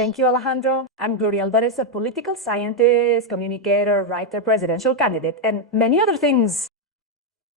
Thank you, Alejandro. I'm Gloria Álvarez, a political scientist, communicator, writer, presidential candidate, and many other things.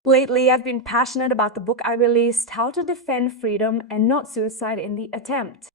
Lately, I've been passionate about the book I released, How to Defend Freedom and Not Suicide in the Attempt,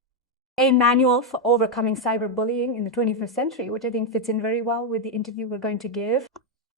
a manual for overcoming cyberbullying in the 21st century, which I think fits in very well with the interview we're going to give.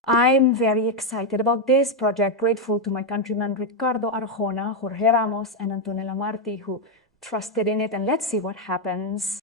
I'm very excited about this project, grateful to my countrymen Ricardo Arjona, Jorge Ramos, and Antonella Marti, who trusted in it, and let's see what happens.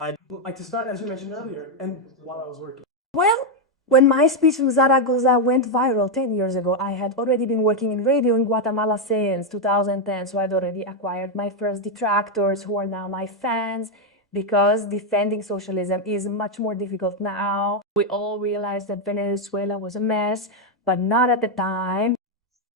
I'd like to start, as you mentioned earlier, and while I was working. Well, when my speech from Zaragoza went viral 10 years ago, I had already been working in radio in Guatemala since 2010, so I'd already acquired my first detractors who are now my fans, because defending socialism is much more difficult now. We all realized that Venezuela was a mess, but not at the time.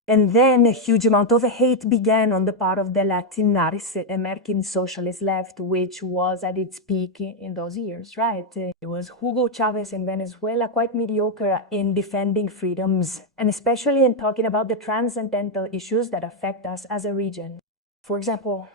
And then a huge amount of hate began on the part of the Latinoamerican socialist left, which was at its peak in those years, right? It was Hugo Chavez in Venezuela, quite mediocre in defending freedoms, and especially in talking about the transcendental issues that affect us as a region. For example,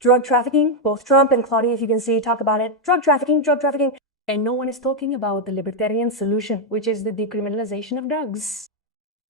drug trafficking. Both Trump and Claudia, if you can see, talk about it. Drug trafficking. And no one is talking about the libertarian solution, which is the decriminalization of drugs.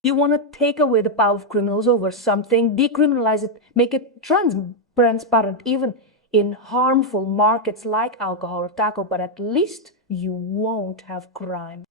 You want to take away the power of criminals over something, decriminalize it, make it transparent, even in harmful markets like alcohol or tobacco, but at least you won't have crime.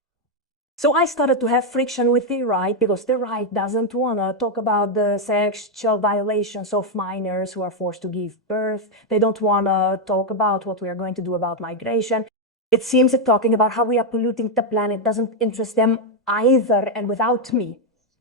So I started to have friction with the right, because the right doesn't want to talk about the sexual violations of minors who are forced to give birth. They don't want to talk about what we are going to do about migration. It seems that talking about how we are polluting the planet doesn't interest them either, and without me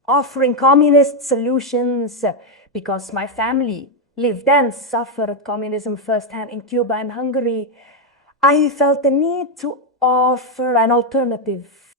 offering communist solutions, because my family lived and suffered communism firsthand in Cuba and Hungary, I felt the need to offer an alternative.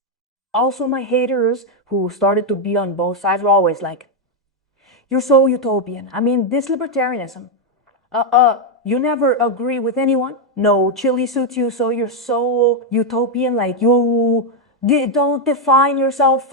Also, my haters, who started to be on both sides, were always like, "You're so utopian. I mean, this libertarianism. You never agree with anyone. No chili suits you, so you're so utopian, like you don't define yourself.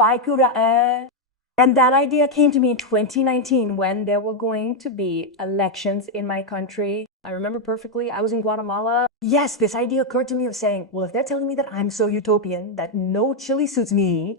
And that idea came to me in 2019 when there were going to be elections in my country. I remember perfectly, I was in Guatemala. Yes, this idea occurred to me of saying, well, if they're telling me that I'm so utopian, that no chili suits me,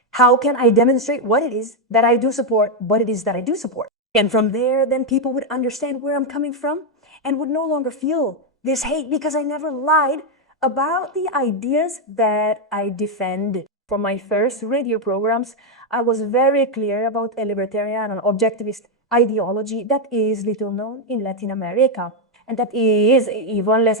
how can I demonstrate what it is that I do support, what it is that I do support? And from there, then people would understand where I'm coming from and would no longer feel this hate, because I never lied about the ideas that I defend. From my first radio programs, I was very clear about a libertarian and objectivist ideology that is little known in Latin America, and that is even less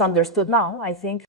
understood now, I think.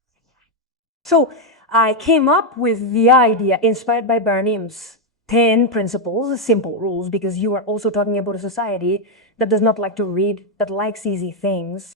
So I came up with the idea, inspired by Burnham's 10 principles, simple rules, because you are also talking about a society that does not like to read, that likes easy things.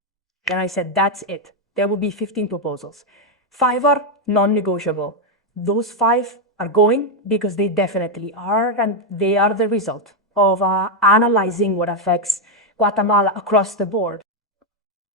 And I said, that's it. There will be 15 proposals. 5 are non-negotiable. Those 5 are going because they definitely are, and they are the result of analyzing what affects Guatemala across the board.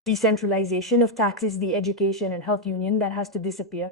Decentralization of taxes, the education and health union, that has to disappear.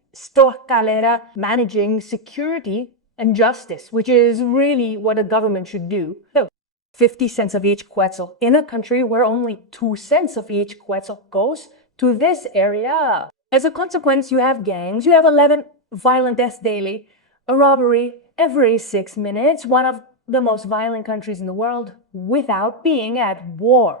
Managing security and justice, which is really what a government should do. So, 50 cents of each quetzal in a country where only 2 cents of each quetzal goes to this area. As a consequence, you have gangs, you have 11 violent deaths daily, a robbery every 6 minutes, one of the most violent countries in the world without being at war.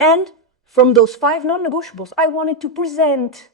And from those 5 non-negotiables, I wanted to present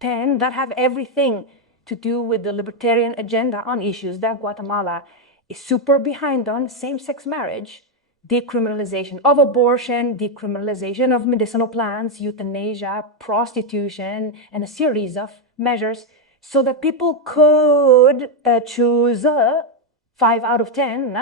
10 that have everything to do with the libertarian agenda on issues that Guatemala is super behind on: same-sex marriage, decriminalization of abortion, decriminalization of medicinal plants, euthanasia, prostitution, and a series of measures so that people could choose 5 out of 10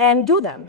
and do them.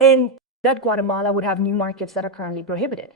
And that Guatemala would have new markets that are currently prohibited,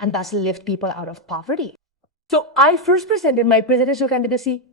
and thus lift people out of poverty. So I first presented my presidential candidacy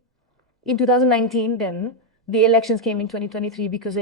in 2019, then the elections came in 2023 because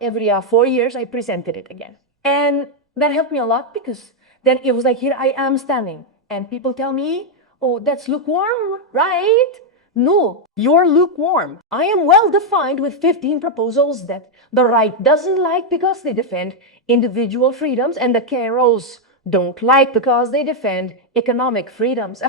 every 4 years I presented it again. And that helped me a lot, because then it was like, here I am standing, and people tell me, oh, that's lukewarm, right? No, you're lukewarm. I am well defined with 15 proposals that the right doesn't like because they defend individual freedoms and the Keros don't like because they defend economic freedoms.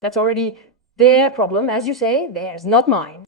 That's already their problem, as you say, theirs, not mine.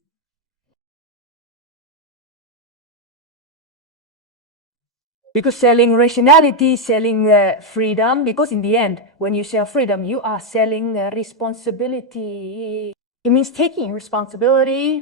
Because selling rationality, selling freedom, because in the end, when you sell freedom, you are selling responsibility. It means taking responsibility,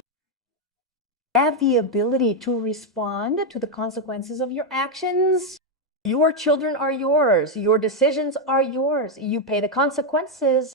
have the ability to respond to the consequences of your actions. Your children are yours. Your decisions are yours. You pay the consequences.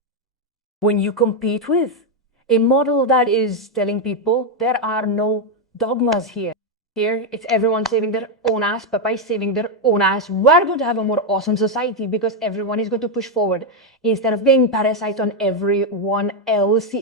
When you compete with a model that is telling people there are no dogmas here. Here, it's everyone saving their own ass, Papa is saving their own ass. We're going to have a more awesome society because everyone is going to push forward instead of being parasites on everyone else.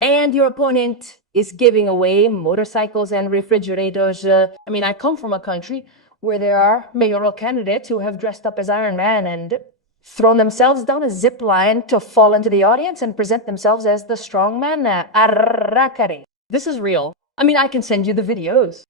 And your opponent is giving away motorcycles and refrigerators. I come from a country where there are mayoral candidates who have dressed up as Iron Man and thrown themselves down a zip line to fall into the audience and present themselves as the strong man. Arrakare. This is real. I can send you the videos.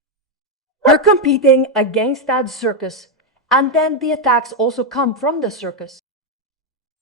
You're competing against that circus, and then the attacks also come from the circus.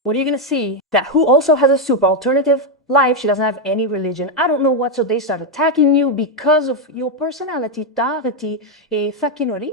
What are you going to see? That who also has a super alternative life, she doesn't have any religion, I don't know what, so they start attacking you because of your personality, tarati, fakinori.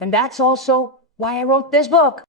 And that's also why I wrote this book.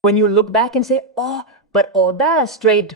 When you look back and say, but all that straight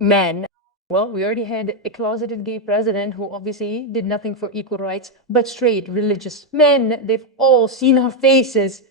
men. Well, we already had a closeted gay president who obviously did nothing for equal rights, but straight religious men, they've all seen our faces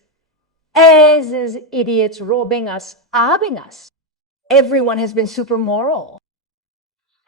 as idiots robbing us, robbing us. Everyone has been super moral.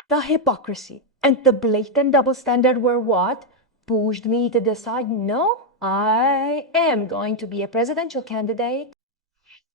The hypocrisy and the blatant double standard were what pushed me to decide, no, I am going to be a presidential candidate.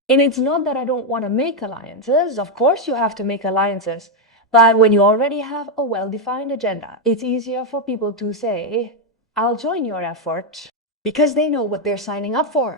And it's not that I don't want to make alliances. Of course you have to make alliances. But when you already have a well-defined agenda, it's easier for people to say, I'll join your effort, because they know what they're signing up for.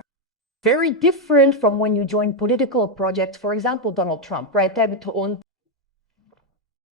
Very different from when you join political projects, for example, Donald Trump, right?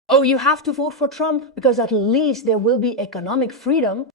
Oh, you have to vote for Trump because at least there will be economic freedom.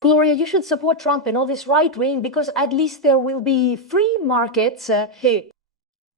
Gloria, you should support Trump and all this right wing because at least there will be free markets.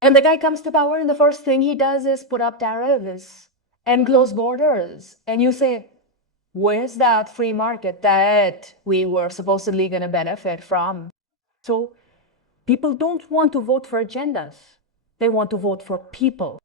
And the guy comes to power and the first thing he does is put up tariffs and close borders. And you say, where's that free market that we were supposedly going to benefit from? So people don't want to vote for agendas. They want to vote for people.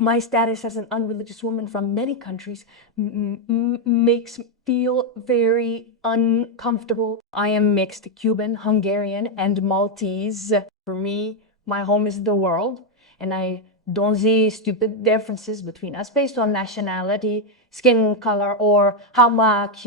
My status as an unreligious woman from many countries makes me feel very uncomfortable. I am mixed Cuban, Hungarian, and Maltese. For me, my home is the world, and I don't see stupid differences between us based on nationality, skin color, or how much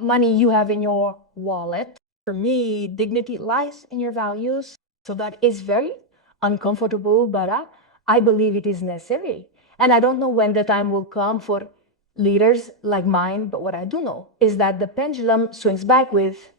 money you have in your wallet. For me, dignity lies in your values. So that is very uncomfortable, but I believe it is necessary. And I don't know when the time will come for leaders like mine, but what I do know is that the pendulum swings back with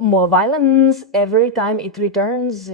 more violence every time it returns.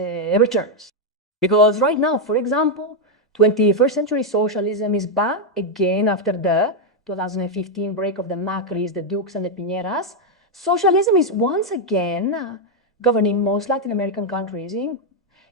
Because right now, for example, 21st century socialism is back again after the 2015 break of the Macris, the Dukes, and the Piñeras. Socialism is once again governing most Latin American countries,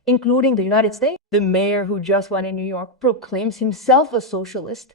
including the United States. The mayor who just won in New York proclaims himself a socialist.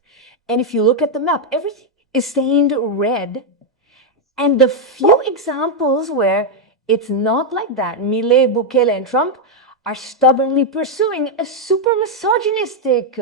And if you look at the map, everything is stained red. And the few examples where it's not like that, Milei, Bukele, and Trump are stubbornly pursuing a super misogynistic,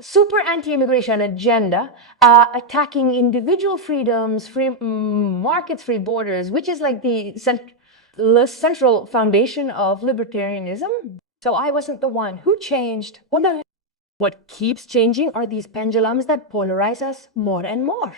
super anti-immigration agenda, attacking individual freedoms, free markets, free borders, which is like the central foundation of libertarianism. So I wasn't the one who changed. What keeps changing are these pendulums that polarize us more and more.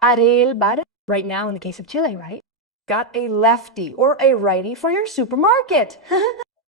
Right now, in the case of Chile, right? Got a lefty or a righty for your supermarket.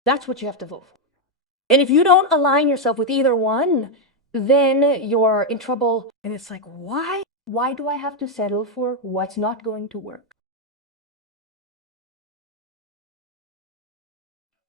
That's what you have to vote for. And if you don't align yourself with either one, then you're in trouble. And it's like, why? Why do I have to settle for what's not going to work?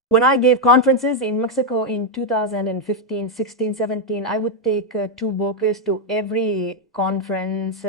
When I gave conferences in Mexico in 2015, 16, 17, I would take 2 books to every conference.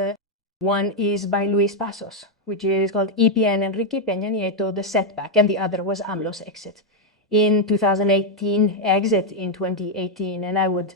One is by Luis Passos, which is called Y Enrique Peña Nieto, The Setback, and the other was AMLO's Exit. in 2018, exit in 2018, and I would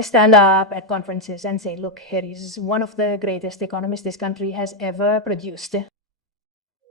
stand up at conferences and say, look, here is one of the greatest economists this country has ever produced,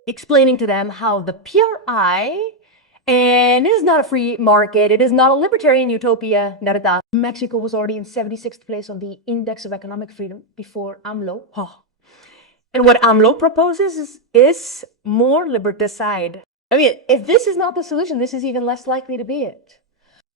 explaining to them how the PRI, and it is not a free market, it is not a libertarian utopia, not at all. Mexico was already in 76th place on the Index of Economic Freedom before AMLO. Oh. And what AMLO proposes is more liberticide. I mean, if this is not the solution, this is even less likely to be it.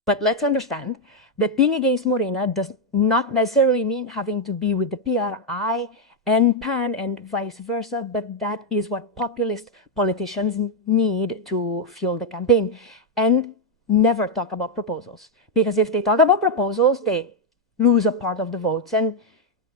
But let's understand that being against Morena does not necessarily mean having to be with the PRI and PAN and vice versa, but that is what populist politicians need to fuel the campaign. And never talk about proposals. Because if they talk about proposals, they lose a part of the votes. And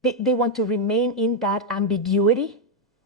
they want to remain in that ambiguity,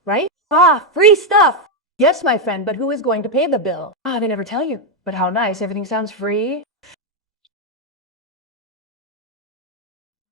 right? Ah, free stuff. Yes, my friend, but who is going to pay the bill? Ah, they never tell you. But how nice, everything sounds free.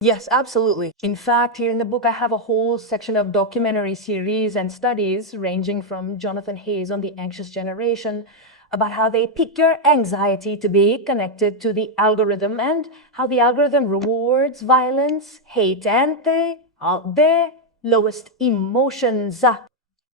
Yes, absolutely. In fact, here in the book, I have a whole section of documentary series and studies ranging from Jonathan Hayes on the anxious generation about how they pick your anxiety to be connected to the algorithm and how the algorithm rewards violence, hate, and their lowest emotions.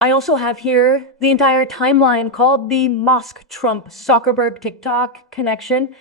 I also have here the entire timeline called the Musk, Trump, Zuckerberg, TikTok connection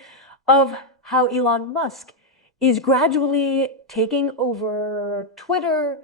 of how Elon Musk is gradually taking over Twitter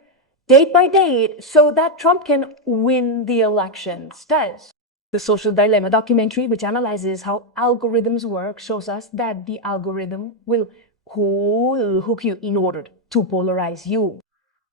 date by date so that Trump can win the elections. The Social Dilemma documentary, which analyzes how algorithms work, shows us that the algorithm will hook you in order to polarize you.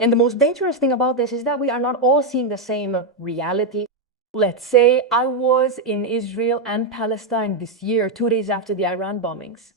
And the most dangerous thing about this is that we are not all seeing the same reality. Let's say I was in Israel and Palestine this year, 2 days after the Iran bombings.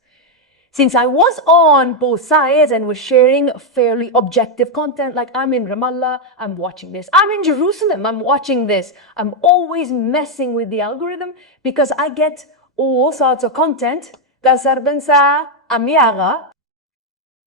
Since I was on both sides and was sharing fairly objective content, like I'm in Ramallah, I'm watching this. I'm in Jerusalem, I'm watching this. I'm always messing with the algorithm because I get all sorts of content that serben sa amiyaga.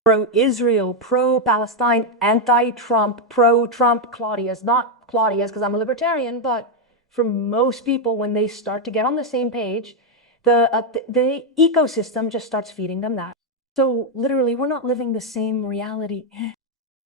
Pro-Israel, pro-Palestine, anti-Trump, pro-Trump, Claudia's. Not Claudia's because I'm a libertarian, but for most people, when they start to get on the same page, the ecosystem just starts feeding them that. So literally, we're not living the same reality.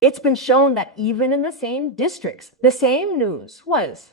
It's been shown that even in the same districts, the same news was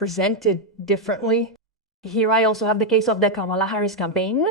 presented differently. Here I also have the case of the Kamala Harris campaign,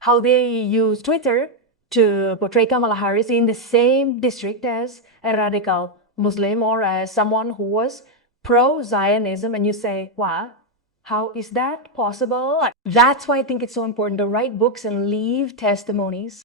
how they use Twitter to portray Kamala Harris in the same district as a radical Muslim or as someone who was pro-Zionism, and you say, wow, how is that possible? That's why I think it's so important to write books and leave testimonies.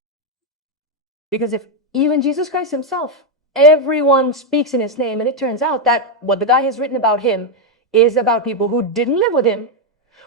Because if even Jesus Christ himself, everyone speaks in his name, and it turns out that what the guy has written about him is about people who didn't live with him,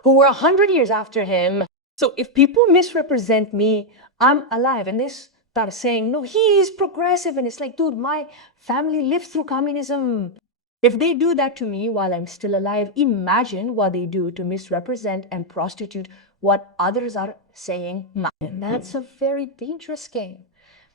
who were 100 years after him. So if people misrepresent me, I'm alive, and they start saying, no, he's progressive, and it's like, dude, my family lived through communism. If they do that to me while I'm still alive, imagine what they do to misrepresent and prostitute what others are saying. And that's a very dangerous game,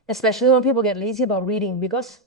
especially when people get lazy about reading, because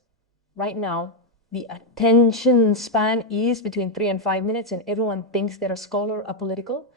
right now, the attention span is between 3 and 5 minutes, and everyone thinks they're a scholar, a political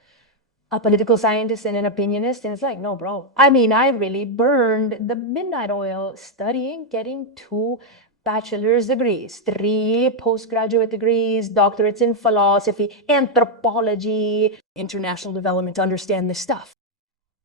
scientist and an opinionist. And it's like, no, bro. I mean, I really burned the midnight oil studying, getting 2 bachelor's degrees, 3 postgraduate degrees, doctorates in philosophy, anthropology, international development to understand this stuff.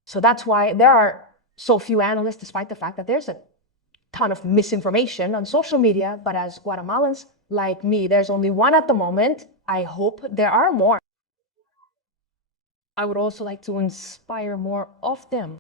So that's why there are so few analysts, despite the fact that there's a ton of misinformation on social media. But as Guatemalans like me, there's only one at the moment. I hope there are more. I would also like to inspire more of them.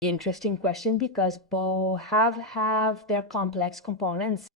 Interesting question, because both have their complex components.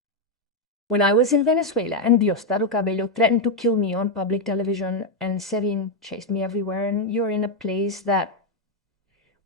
When I was in Venezuela and Diosdado Cabello threatened to kill me on public television and Sevin chased me everywhere, and you're in a place that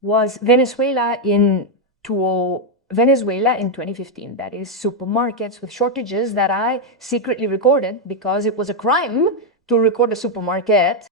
was Venezuela in 2015, that is supermarkets with shortages that I secretly recorded because it was a crime to record a supermarket.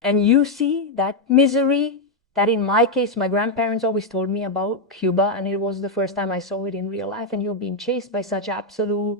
And you see that misery that in my case, my grandparents always told me about Cuba, and it was the first time I saw it in real life, and you're being chased by such absolute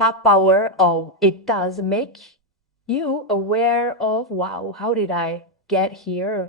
power of it does make you aware of, wow, how did I get here?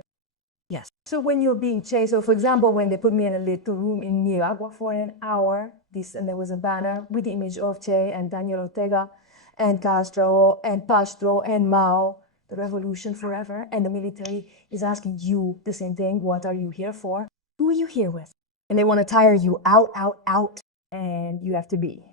Yes. So when you're being chased, so for example, when they put me in a little room in Nicaragua for an hour, and there was a banner with the image of Che and Daniel Ortega and Castro and Castro and Mao, the revolution forever, and the military is asking you the same thing. What are you here for? Who are you here with? And they want to tire you out, and you have to be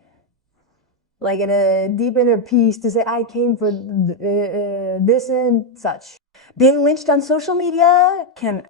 like in a deep inner peace to say, I came for this and such. Being lynched on social media can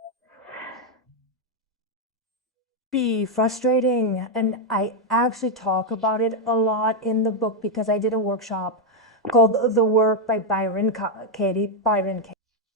be frustrating, and I actually talk about it a lot in the book because I did a workshop called The Work by Byron Katie.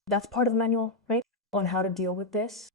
That's part of the manual, right? On how to deal with this.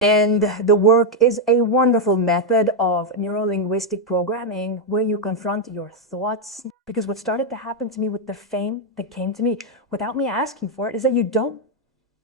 And the work is a wonderful method of neuro-linguistic programming where you confront your thoughts. Because what started to happen to me with the fame that came to me without me asking for it is that you don't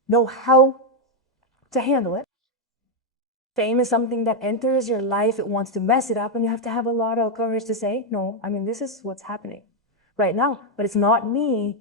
know how to handle it. Fame is something that enters your life, it wants to mess it up, and you have to have a lot of courage to say, no, I mean, this is what's happening right now, but it's not me.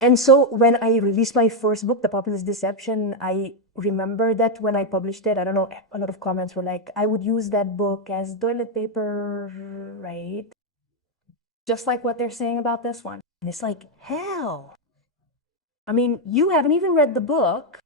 And so when I released my first book, The Populist Deception, I remember that when I published it, I don't know, a lot of comments were like, I would use that book as toilet paper, right? Just like what they're saying about this one. And it's like, hell. I mean, you haven't even read the book.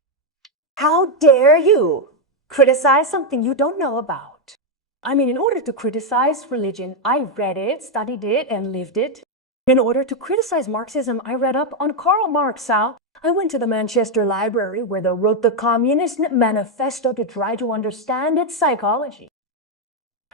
How dare you criticize something you don't know about? I mean, in order to criticize religion, I read it, studied it, and lived it. In order to criticize Marxism, I read up on Karl Marx. I went to the Manchester Library where they wrote the Communist Manifesto to try to understand its psychology.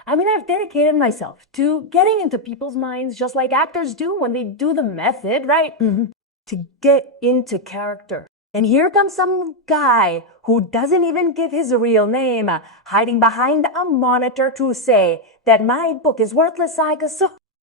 I mean, I've dedicated myself to getting into people's minds just like actors do when they do the method, right? To get into character. And here comes some guy who doesn't even give his real name, hiding behind a monitor to say that my book is worthless.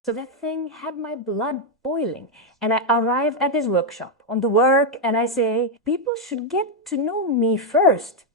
So that thing had my blood boiling. And I arrive at this workshop on the work and I say, people should get to know me first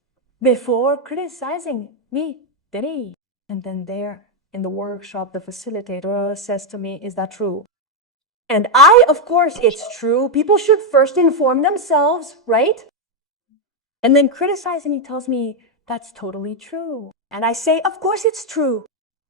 before criticizing me. And then there in the workshop, the facilitator says to me, is that true? And of course, it's true. People should first inform themselves, right? And then criticize, and he tells me, that's totally true. And I say, of course it's true.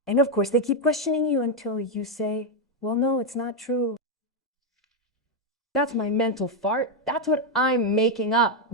And of course, they keep questioning you until you say, well, no, it's not true. That's my mental fart. That's what I'm making up.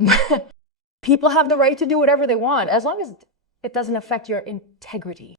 People have the right to do whatever they want, as long as it doesn't affect your integrity.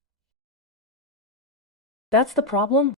That's the problem.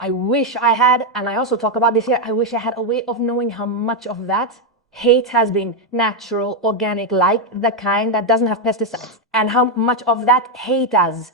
I wish I had, and I also talk about this here, I wish I had a way of knowing how much of that hate has been natural, organic, like the kind that doesn't have pesticides, and how much of that hate has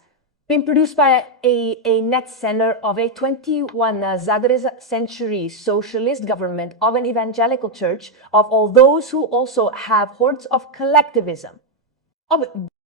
been produced by a net center of a 21st century socialist government, of an evangelical church, of all those who also have hordes of collectivism.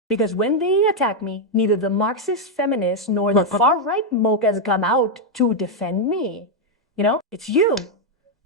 Because when they attack me, neither the Marxist feminists nor the far-right mochas come out to defend me. You know, it's you.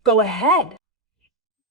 Go ahead.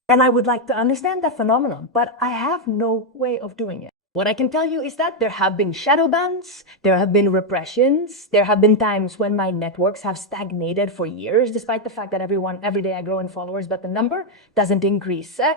And I would like to understand that phenomenon, but I have no way of doing it. What I can tell you is that there have been shadow bans, there have been repressions, there have been times when my networks have stagnated for years, despite the fact that every day I grow in followers, but the number doesn't increase. I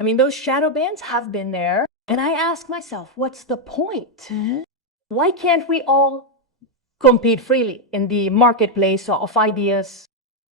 mean, those shadow bans have been there. And I ask myself, what's the point? Why can't we all compete freely in the marketplace of ideas?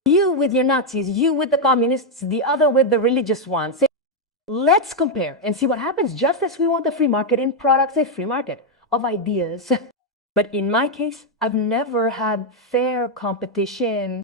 You with your Nazis, you with the communists, the other with the religious ones. Let's compare and see what happens, just as we want the free market in products, a free market of ideas. But in my case, I've never had fair competition.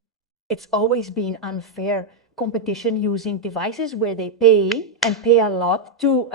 It's always been unfair competition using devices where they pay a lot to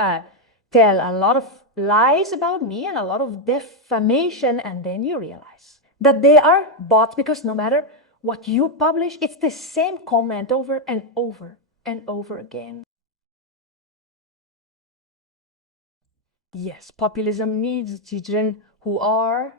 tell a lot of lies about me and a lot of defamation, and then you realize that they are bots because no matter what you publish, it's the same comment over and over and over again. Yes, populism needs children who are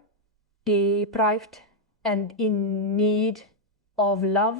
deprived and in need of love,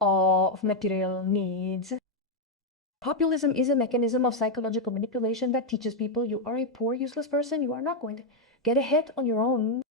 of material needs. Populism is a mechanism of psychological manipulation that teaches people you are a poor, useless person. You are not going to get ahead on your own.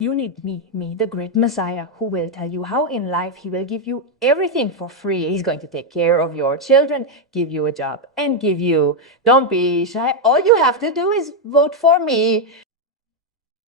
You need me, the great Messiah, who will tell you how in life he will give you everything for free. He's going to take care of your children, give you a job, and give you, don't be shy. All you have to do is vote for me.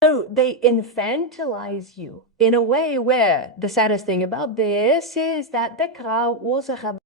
So they infantilize you in a way where the saddest thing about this is that the crowd also have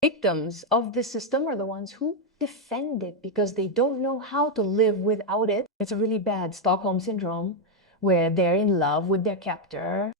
victims of the system are the ones who defend it because they don't know how to live without it. It's a really bad Stockholm syndrome where they're in love with their captor.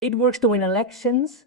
It works to win elections,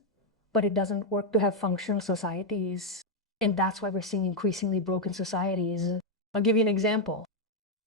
but it doesn't work to have functional societies. And that's why we're seeing increasingly broken societies. I'll give you an example.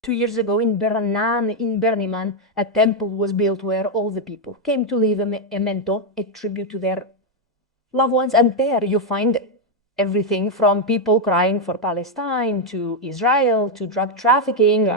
2 years ago in Berniman, a temple was built where all the people came to leave a memento, a tribute to their loved ones. And there you find everything from people crying for Palestine to Israel to drug trafficking.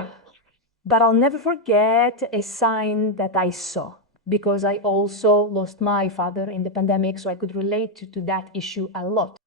But I'll never forget a sign that I saw because I also lost my father in the pandemic, so I could relate to that issue a lot.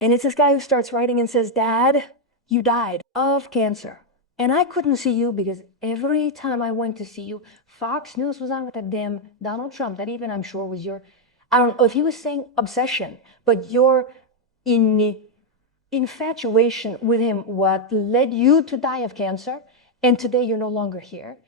And it's this guy who starts writing and says, "Dad, you died of cancer. And I couldn't see you because every time I went to see you, Fox News was on with that damn Donald Trump, that even I'm sure was your, I don't know if he was saying obsession, but your infatuation with him, what led you to die of cancer. And today you're no longer here.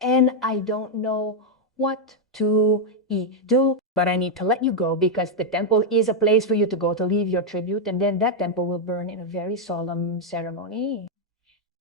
And I don't know what to do, but I need to let you go because the temple is a place for you to go to leave your tribute. And then that temple will burn in a very solemn ceremony."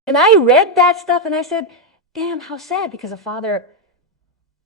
And I read that stuff and I said, damn, how sad, because a father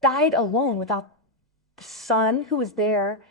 died alone without the son who was there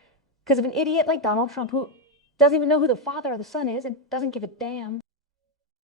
because of an idiot like Donald Trump who doesn't even know who the father or the son is and doesn't give a damn.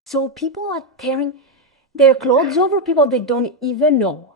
So people are tearing their clothes over people they don't even know.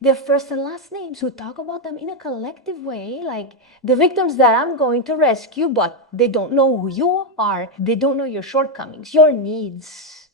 Their first and last names, who talk about them in a collective way, like the victims that I'm going to rescue, but they don't know who you are. They don't know your shortcomings, your needs.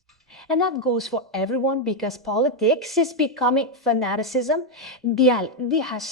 And that goes for everyone because politics is becoming fanaticism. The has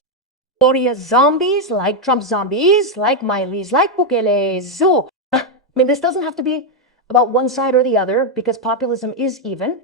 Gloria zombies, like Trump zombies, like Miley's, like Bukele's. So, I mean, this doesn't have to be about one side or the other because populism is even.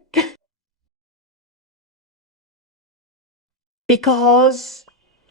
Because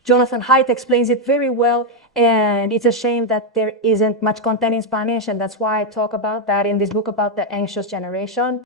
Jonathan Haidt explains it very well, and it's a shame that there isn't much content in Spanish, and that's why I talk about that in this book about the anxious generation.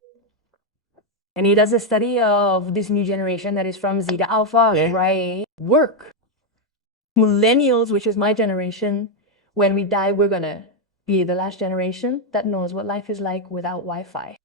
And he does a study of this new generation that is from Zeta Alpha, right? Work. Millennials, which is my generation, when we die, we're gonna be the last generation that knows what life is like without Wi-Fi.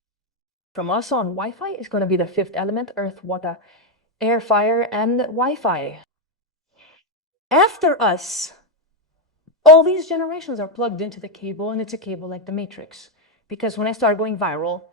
From us on, Wi-Fi is gonna be the fifth element: earth, water, air, fire, and Wi-Fi. After us, all these generations are plugged into the cable, and it's a cable like the Matrix. Because when I started going viral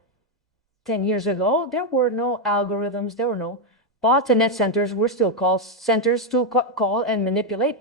10 years ago, there were no algorithms, there were no bots, and net centers were still call centers to call and manipulate,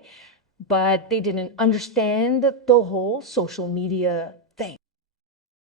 but they didn't understand the whole social media thing.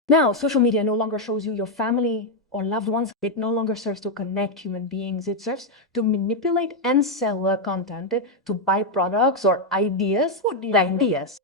Now, social media no longer shows you your family or loved ones. It no longer serves to connect human beings. It serves to manipulate and sell content, to buy products or ideas. Ideas.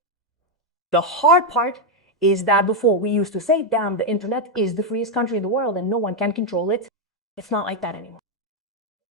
The hard part is that before we used to say, damn, the internet is the freest country in the world and no one can control it. It's not like that anymore.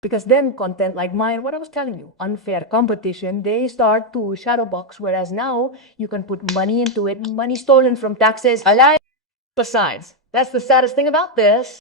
Because then content like mine, what I was telling you, unfair competition, they start to shadow box, whereas now you can put money into it, money stolen from taxes. Besides, that's the saddest thing about this.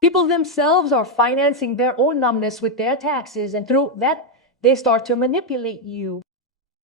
People themselves are financing their own numbness with their taxes, and through that, they start to manipulate you.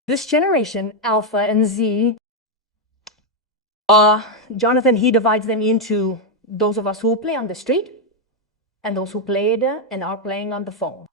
This generation, Alpha and Z, Jonathan, he divides them into those of us who play on the street and those who played and are playing on the phone.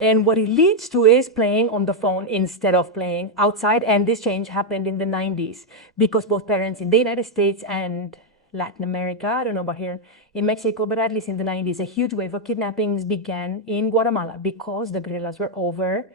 And what it leads to is playing on the phone instead of playing outside. And this change happened in the 90s because both parents in the United States and Latin America, I don't know about here in Mexico, but at least in the 90s, a huge wave of kidnappings began in Guatemala because the guerrillas were over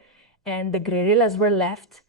and the guerrillas were left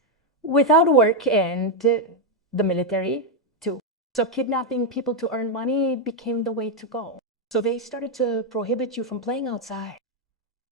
without work and the military too. So kidnapping people to earn money became the way to go. So they started to prohibit you from playing outside.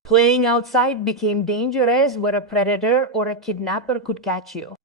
Playing outside became dangerous where a predator or a kidnapper could catch you.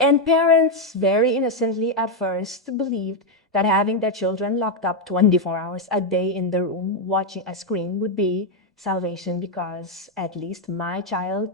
And parents, very innocently at first, believed that having their children locked up 24 hours a day in the room watching a screen would be salvation because at least my child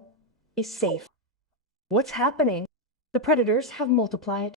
is safe. What's happening? The predators have multiplied.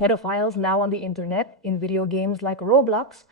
Pedophiles now on the internet, in video games like Roblox,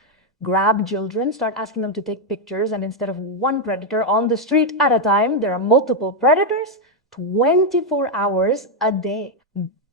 grab children, start asking them to take pictures, and instead of one predator on the street at a time, there are multiple predators 24 hours a day.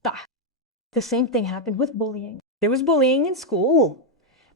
Bah. The same thing happened with bullying. There was bullying in school,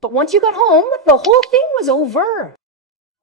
but once you got home, the whole thing was over.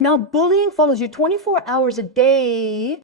Now bullying follows you 24 hours a day.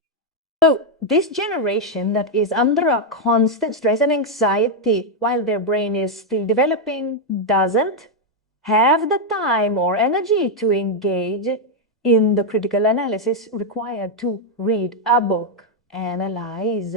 So this generation that is under a constant stress and anxiety while their brain is still developing doesn't have the time or energy to engage in the critical analysis required to read a book, analyze,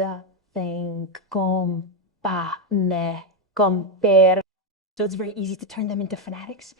think, compare. So it's very easy to turn them into fanatics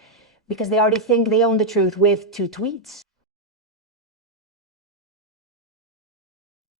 because they already think they own the truth with 2 tweets.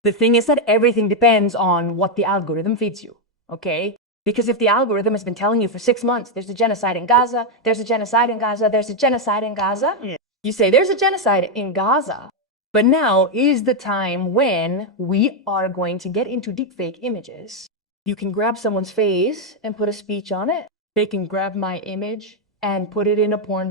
The thing is that everything depends on what the algorithm feeds you, okay? Because if the algorithm has been telling you for 6 months, there's a genocide in Gaza, there's a genocide in Gaza, there's a genocide in Gaza, you say there's a genocide in Gaza. But now is the time when we are going to get into deepfake images. You can grab someone's face and put a speech on it. They can grab my image and put it in a porn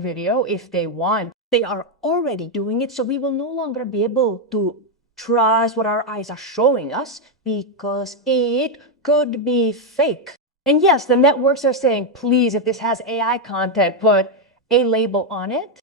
video if they want. They are already doing it, so we will no longer be able to trust what our eyes are showing us because it could be fake. And yes, the networks are saying, please, if this has AI content, put a label on it.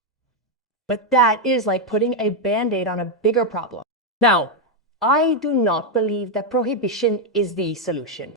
But that is like putting a Band-Aid on a bigger problem. Now, I do not believe that prohibition is the solution.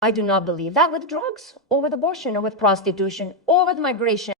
I do not believe that with drugs, or with abortion, or with prostitution, or with migration.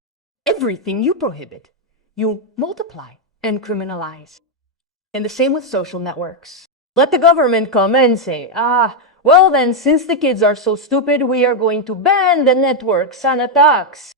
Everything you prohibit, you multiply and criminalize. And the same with social networks. Let the government come and say, well then, since the kids are so stupid, we are going to ban the networks and attacks.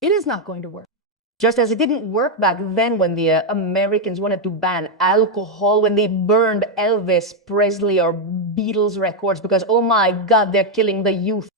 It is not going to work. Just as it didn't work back then when the Americans wanted to ban alcohol, when they burned Elvis Presley or Beatles records because, oh my God, they're killing the youth.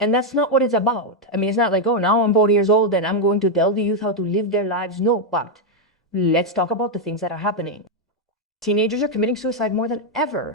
And that's not what it's about. I mean, it's not like, oh, now I'm 40 years old and I'm going to tell the youth how to live their lives. No, but let's talk about the things that are happening. Teenagers are committing suicide more than ever.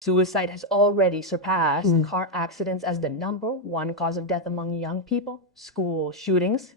Suicide has already surpassed car accidents as the #1 cause of death among young people. School shootings,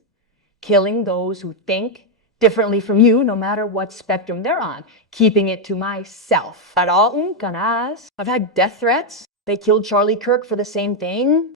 killing those who think differently from you, no matter what spectrum they're on. Keeping it to myself. I've had death threats. They killed Charlie Kirk for the same thing.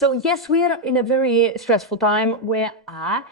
So yes, we are in a very stressful time where I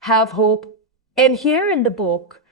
have hope. And here in the book,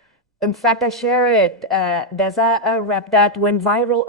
in fact, I share it. There's a rap that went viral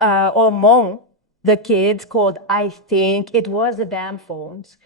among the kids called, I think it was the damn phones.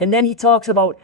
And then he talks about,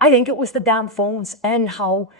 I think it was the damn phones and how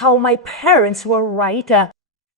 my parents were right.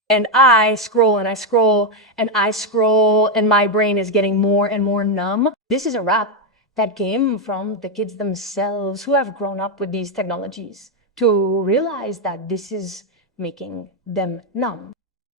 And I scroll and I scroll and I scroll and my brain is getting more and more numb. This is a rap that came from the kids themselves who have grown up with these technologies to realize that this is making them numb.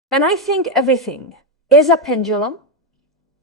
And I think everything is a pendulum.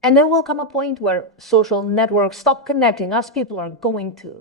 And there will come a point where social networks stop connecting us. People are going to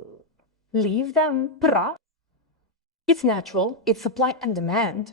leave them. It's natural. It's supply and demand.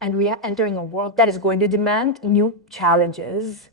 And we are entering a world that is going to demand new challenges.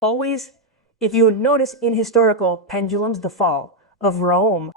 Always, if you notice in historical pendulums, the fall of Rome.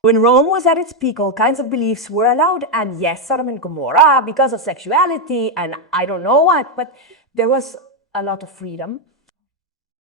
When Rome was at its peak, all kinds of beliefs were allowed. And yes, Sodom and Gomorrah, because of sexuality and I don't know what, but there was a lot of freedom.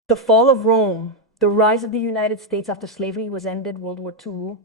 The fall of Rome, the rise of the United States after slavery was ended, World War II.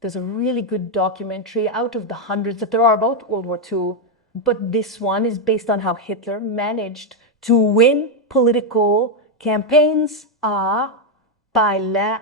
There's a really good documentary out of the hundreds that there are about World War II. But this one is based on how Hitler managed to win political campaigns by la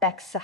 Texas.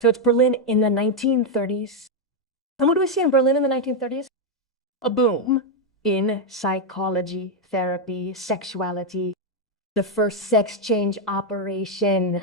So it's Berlin in the 1930s. And what do we see in Berlin in the 1930s? A boom in psychology, therapy, sexuality, the first sex change operation.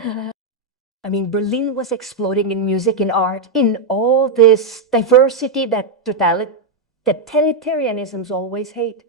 I mean, Berlin was exploding in music, in art, in all this diversity that totalitarianisms always hate.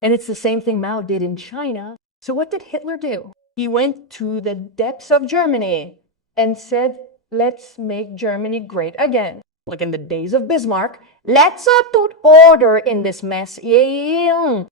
And it's the same thing Mao did in China. So what did Hitler do? He went to the depths of Germany and said, let's make Germany great again. Like in the days of Bismarck, let's put order in this mess. Yeah.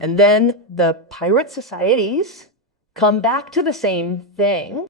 And then the pirate societies come back to the same thing.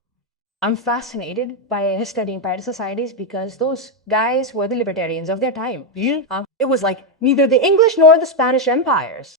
I'm fascinated by studying pirate societies because those guys were the libertarians of their time. It was like neither the English nor the Spanish empires.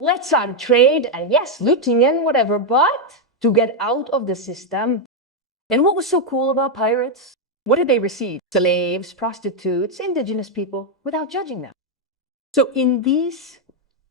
Let's start trade and yes, looting and whatever, but to get out of the system. And what was so cool about pirates? What did they receive? Slaves, prostitutes, indigenous people, without judging them. So in these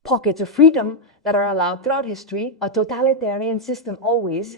pockets of freedom that are allowed throughout history, a totalitarian system always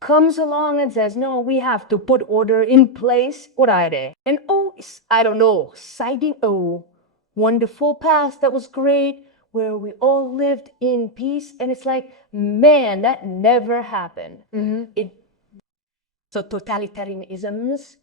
comes along and says, no, we have to put order in place. What are they? And I don't know, citing a wonderful past that was great, where we all lived in peace. And it's like, man, that never happened. So totalitarianisms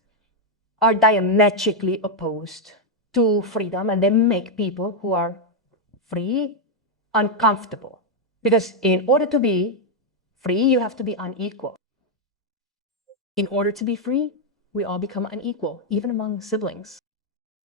are diametrically opposed to freedom, and they make people who are free uncomfortable. Because in order to be free, you have to be unequal. In order to be free, we all become unequal, even among siblings.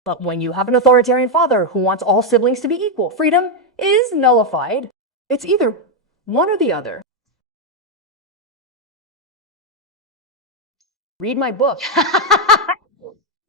But when you have an authoritarian father who wants all siblings to be equal, freedom is nullified. It's either one or the other. Read my book.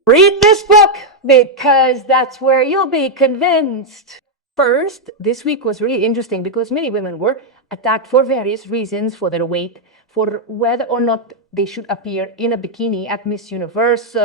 Read this book, because that's where you'll be convinced. First, this week was really interesting because many women were attacked for various reasons, for their weight, for whether or not they should appear in a bikini at Miss Universe.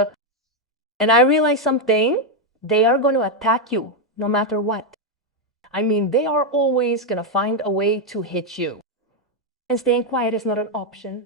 And I realized something. They are going to attack you no matter what. I mean, they are always going to find a way to hit you. And staying quiet is not an option,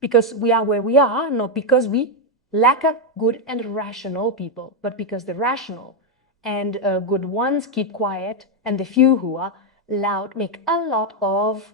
because we are where we are, not because we lack a good and rational people, but because the rational and good ones keep quiet, and the few who are loud make a lot of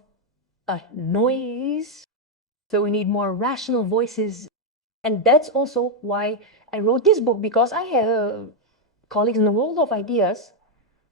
noise. So we need more rational voices. And that's also why I wrote this book, because I have colleagues in the world of ideas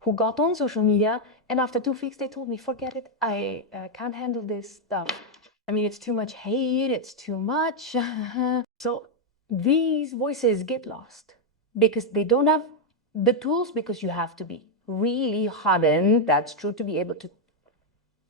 who got on social media, and after 2 weeks they told me, forget it, I can't handle this stuff. I mean, it's too much hate, it's too much. So these voices get lost because they don't have the tools, because you have to be really hardened, that's true, to be able to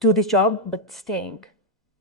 do this job, but staying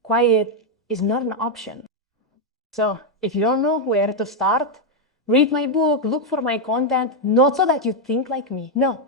quiet is not an option. So if you don't know where to start, read my book, look for my content, not so that you think like me. No.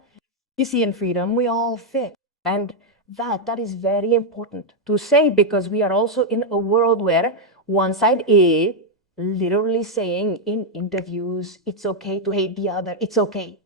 You see, in freedom, we all fit. And that is very important to say, because we are also in a world where one side is literally saying in interviews, it's okay to hate the other. It's okay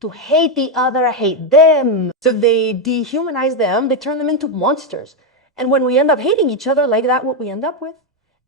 to hate the other, hate them. So they dehumanize them, they turn them into monsters. And when we end up hating each other like that, what we end up with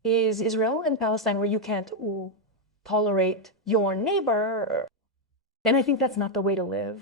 is Israel and Palestine, where you can't tolerate your neighbor. And I think that's not the way to live.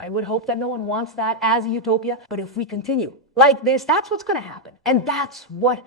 I would hope that no one wants that as a utopia. But if we continue like this, that's what's going to happen. And that's what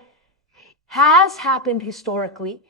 has happened historically.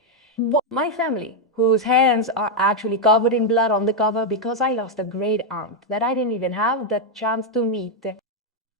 My family, whose hands are actually covered in blood on the cover, because I lost a great aunt that I didn't even have the chance to meet.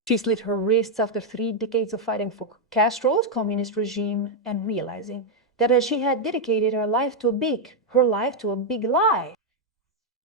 She slit her wrists after 3 decades of fighting for Castro's communist regime and realizing that she had dedicated her life to a big lie.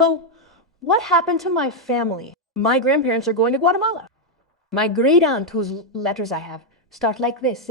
So what happened to my family? My grandparents are going to Guatemala. My great aunt, whose letters I have, start like this.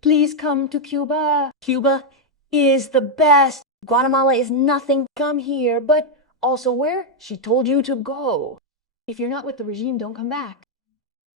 Please come to Cuba. Cuba is the best. Guatemala is nothing. Come here. But also where? She told you to go. If you're not with the regime, don't come back.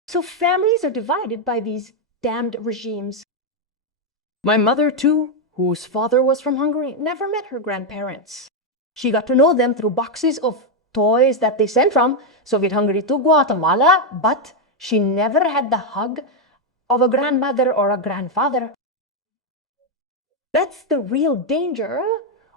So families are divided by these damned regimes. My mother, too, whose father was from Hungary, never met her grandparents. She got to know them through boxes of toys that they sent from Soviet Hungary to Guatemala, but she never had the hug of a grandmother or a grandfather. That's the real danger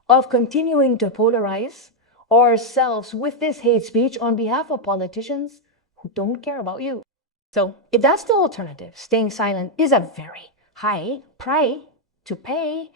of continuing to polarize ourselves with this hate speech on behalf of politicians who don't care about you. So if that's the alternative, staying silent is a very high price to pay.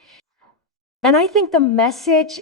And I think the message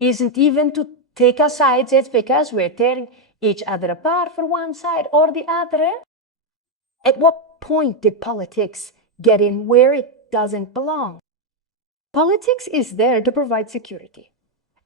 isn't even to take a side, it's because we're tearing each other apart for one side or the other. At what point did politics get in where it doesn't belong? Politics is there to provide security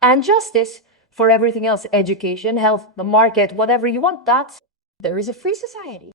and justice for everything else, education, health, the market, whatever you want, there is a free society.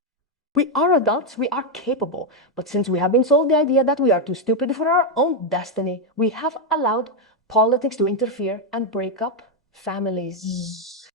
We are adults, we are capable, but since we have been sold the idea that we are too stupid for our own destiny, we have allowed politics to interfere and break up families.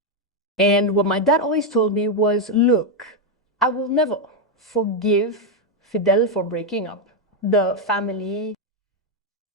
And what my dad always told me was, look, I will never forgive Fidel for breaking up the family.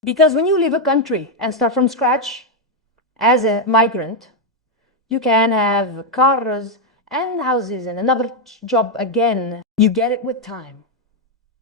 Because when you leave a country and start from scratch as a migrant, you can have cars and houses and another job again. You get it with time,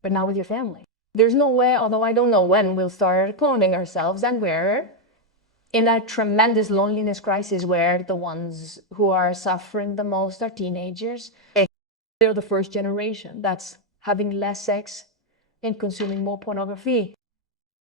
but not with your family. There's no way, although I don't know when, we'll start cloning ourselves, and we're in a tremendous loneliness crisis where the ones who are suffering the most are teenagers. They're the first generation that's having less sex and consuming more pornography.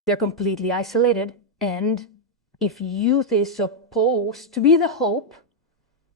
They're completely isolated, and if youth is supposed to be the hope,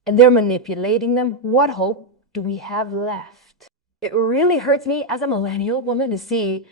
and they're manipulating them, what hope do we have left? It really hurts me as a millennial woman to see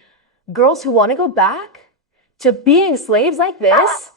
girls who want to go back to being slaves like this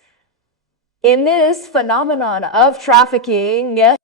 in this phenomenon of trafficking.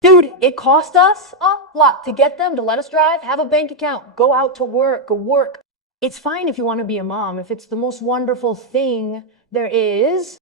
Dude, it cost us a lot to get them to let us drive, have a bank account, go out to work, go work. It's fine if you want to be a mom, if it's the most wonderful thing there is.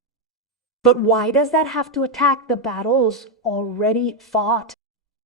But why does that have to attack the battles already fought?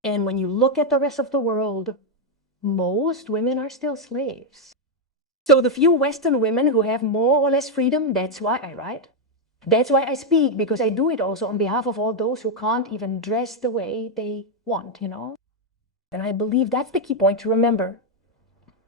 And when you look at the rest of the world, most women are still slaves. So the few Western women who have more or less freedom, that's why I write. That's why I speak, because I do it also on behalf of all those who can't even dress the way they want, you know? And I believe that's the key point to remember.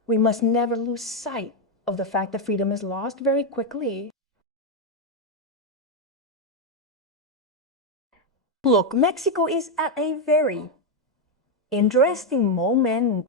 We must never lose sight of the fact that freedom is lost very quickly. Look, Mexico is at a very interesting moment.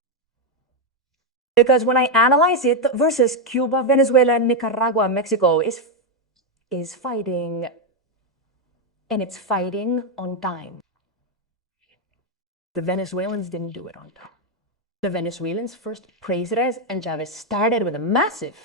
Because when I analyze it versus Cuba, Venezuela, Nicaragua, Mexico is fighting, and it's fighting on time. The Venezuelans didn't do it on time. The Venezuelans first, President and Chavez started with a massive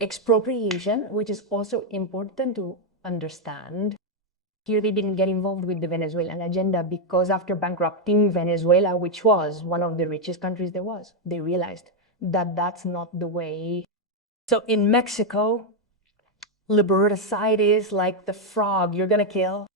expropriation, which is also important to understand. Here they didn't get involved with the Venezuelan agenda because after bankrupting Venezuela, which was one of the richest countries there was, they realized that that's not the way. So in Mexico, liberticide is like the frog you're gonna kill,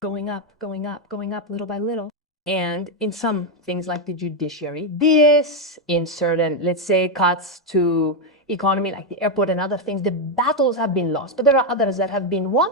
going up, going up, going up little by little. And in some things like the judiciary, this, in certain, let's say, cuts to economy like the airport and other things, the battles have been lost, but there are others that have been won.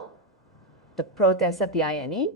The protests at the INE,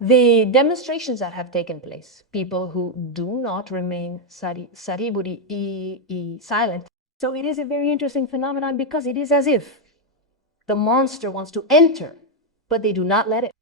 the demonstrations that have taken place, people who do not remain silent. So it is a very interesting phenomenon because it is as if the monster wants to enter, but they do not let it.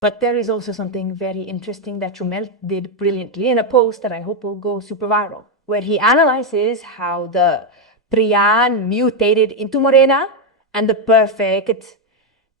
But there is also something very interesting that Trumel did brilliantly in a post that I hope will go super viral, where he analyzes how the PRIAN mutated into Morena and the perfect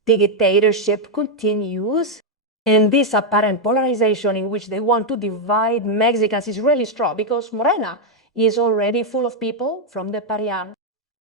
dictatorship continues. And this apparent polarization in which they want to divide Mexicans is really strong because Morena is already full of people from the PRIAN.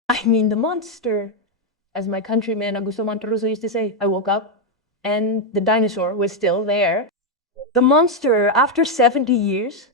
I mean, the monster, as my countryman Augusto Monterroso used to say, I woke up and the dinosaur was still there. The monster, after 70 years,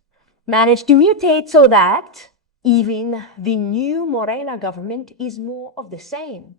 managed to mutate so that even the new Morena government is more of the same.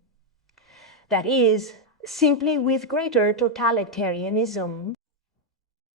That is, simply with greater totalitarianism.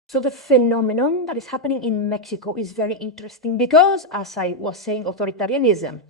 So the phenomenon that is happening in Mexico is very interesting because, as I was saying, authoritarianism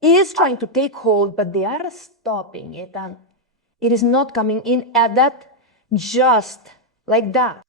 is trying to take hold, but they are stopping it, and it is not coming in at that just like that.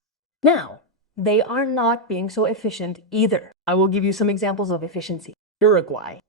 Now, they are not being so efficient either. I will give you some examples of efficiency. Uruguay.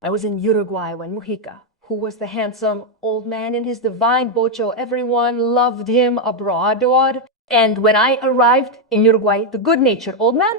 I was in Uruguay when Mujica, who was the handsome old man in his divine bocho, everyone loved him abroad. And when I arrived in Uruguay, the good-natured old man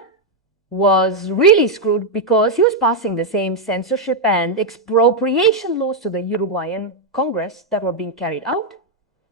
was really screwed because he was passing the same censorship and expropriation laws to the Uruguayan Congress that were being carried out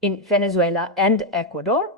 in Venezuela and Ecuador.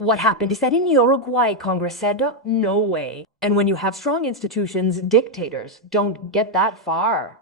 What happened is that in Uruguay, Congress said, no way. And when you have strong institutions, dictators don't get that far.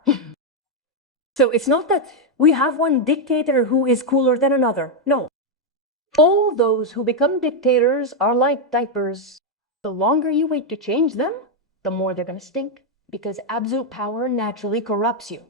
So it's not that we have one dictator who is cooler than another. No. All those who become dictators are like diapers. The longer you wait to change them, the more they're going to stink, because absolute power naturally corrupts you.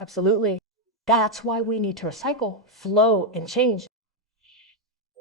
Absolutely. That's why we need to recycle, flow, and change.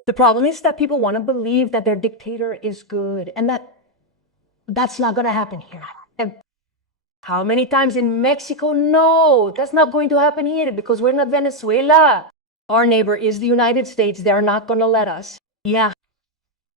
The problem is that people want to believe that their dictator is good, and that's not going to happen here. And how many times in Mexico? No, that's not going to happen here because we're not Venezuela. Our neighbor is the United States. They're not going to let us. Yeah.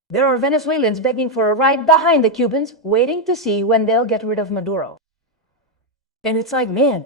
There are Venezuelans begging for a ride behind the Cubans, waiting to see when they'll get rid of Maduro. And it's like, man,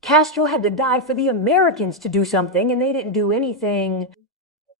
Castro had to die for the Americans to do something, and they didn't do anything.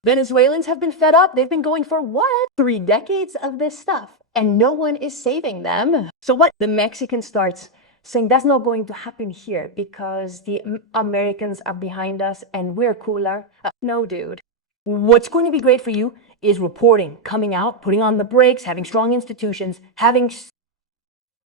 Venezuelans have been fed up. They've been going for what? 3 decades of this stuff, and no one is saving them. So what? The Mexican starts saying that's not going to happen here because the Americans are behind us and we're cooler. No, dude. What's going to be great for you is reporting, coming out, putting on the brakes, having strong institutions,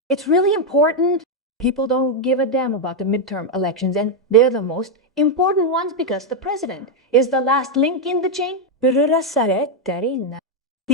It's really important. People don't give a damn about the midterm elections, and they're the most important ones because the president is the last link in the chain. The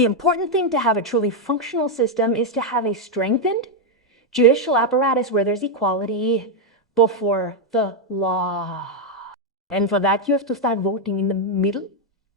important thing to have a truly functional system is to have a strengthened judicial apparatus where there's equality before the law. And for that, you have to start voting in the middle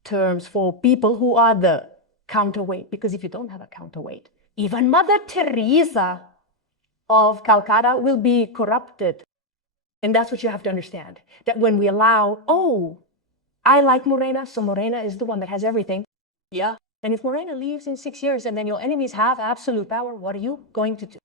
terms for people who are the counterweight, because if you don't have a counterweight, even Mother Teresa of Calcutta will be corrupted. And that's what you have to understand, that when we allow, I like Morena, so Morena is the one that has everything. Yeah. And if Morena leaves in 6 years and then your enemies have absolute power, what are you going to do?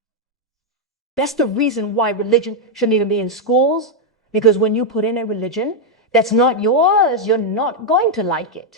That's the reason why religion shouldn't even be in schools, because when you put in a religion that's not yours, you're not going to like it.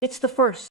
It's the first.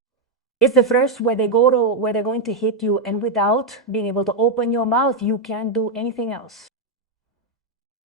It's the first where they're going to hit you, and without being able to open your mouth, you can't do anything else.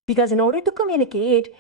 Because in order to communicate,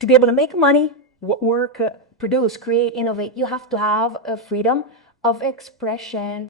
to be able to make money, work, produce, create, innovate, you have to have a freedom of expression.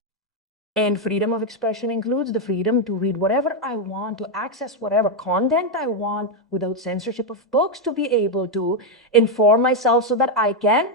And freedom of expression includes the freedom to read whatever I want, to access whatever content I want without censorship of books, to be able to inform myself so that I can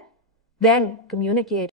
then communicate.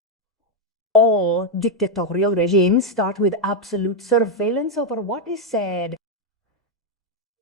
All dictatorial regimes start with absolute surveillance over what is said.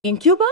In Cuba,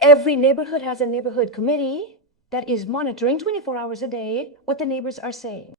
every neighborhood has a neighborhood committee that is monitoring 24 hours a day what the neighbors are saying.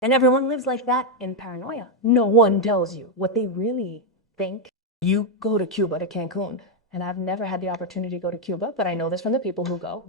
And everyone lives like that in paranoia. No one tells you what they really think. You go to Cuba, to Cancun, and I've never had the opportunity to go to Cuba, but I know this from the people who go.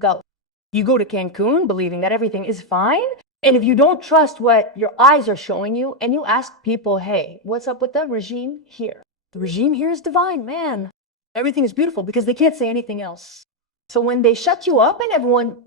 You go to Cancun believing that everything is fine, and if you don't trust what your eyes are showing you, and you ask people, hey, what's up with the regime here? The regime here is divine, man. Everything is beautiful because they can't say anything else. So when they shut you up and everyone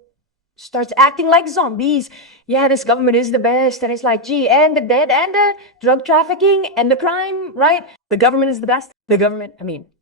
starts acting like zombies, yeah, this government is the best, and it's like, gee, and the dead, and the drug trafficking, and the crime, right? The government is the best. The government,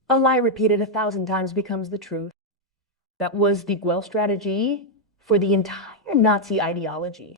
a lie repeated 1,000 times becomes the truth. That was the Guel strategy for the entire Nazi ideology.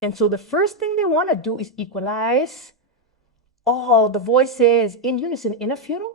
And so the first thing they want to do is equalize all the voices in unison in a funeral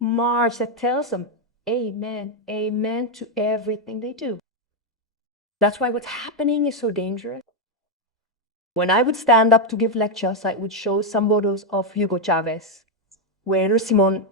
march that tells them, amen, amen to everything they do. That's why what's happening is so dangerous. When I would stand up to give lectures, I would show some photos of Hugo Chavez, where Simon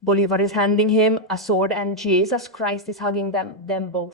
Bolivar is handing him a sword and Jesus Christ is hugging them both.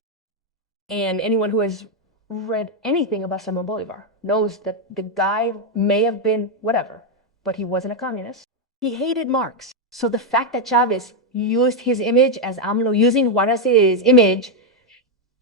And anyone who has read anything about Simon Bolivar knows that the guy may have been whatever, but he wasn't a communist. He hated Marx. So the fact that Chavez used his image as AMLO using Juarez's image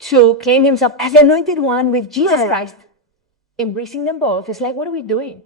to claim himself as the anointed one with Jesus Christ, embracing them both, it's like, what are we doing?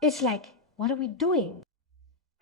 It's like, what are we doing?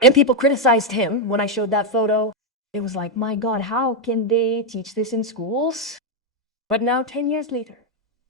And people criticized him when I showed that photo. It was like, my God, how can they teach this in schools? But now, 10 years later,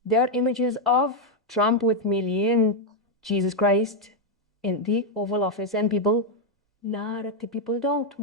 there are images of Trump with Millie and Jesus Christ in the Oval Office, and people don't.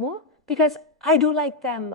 because I do like them.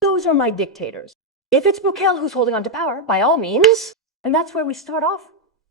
Those are my dictators. If it's Bukele who's holding on to power, by all means. And that's where we start off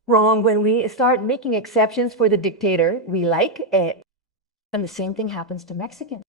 wrong, when we start making exceptions for the dictator we like. And the same thing happens to Mexicans.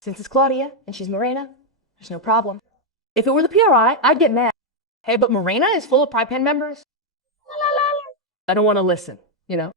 Since it's Claudia and she's Morena, there's no problem. If it were the PRI, I'd get mad. Hey, but Morena is full of PRI-PAN members? I don't want to listen, you know?